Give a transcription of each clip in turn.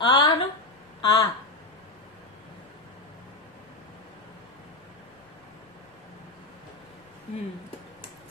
ఆను ఆ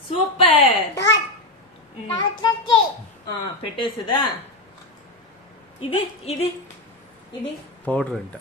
సూపర్ పెట్టేసేదా ఇది ఇది ఇది పౌడర్ అంట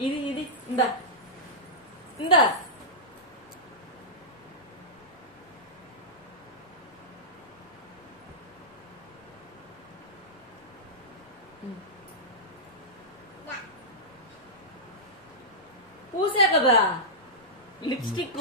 ఇది ఇది ఇందా ఇందా పూసా కదా లిప్స్టిక్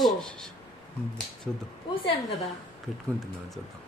చూద్దాం పూసాను కదా పెట్టుకుంటున్నాను చూద్దాం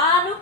ఆను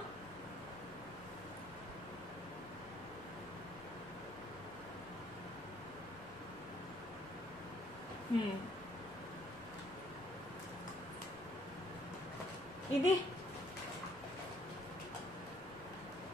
ఇది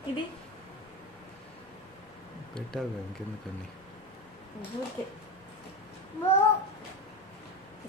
ఇది పెట్టావు ఇంకెందుకన్నీ ఊరికే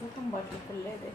రకం బట్టలు పెళ్ళేదే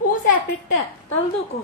పూసా పెట్ట తలదూకో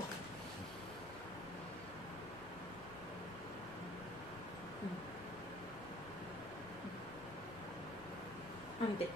అంతే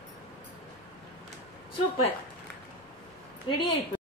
సూపర్ రెడీ అయిపోయింది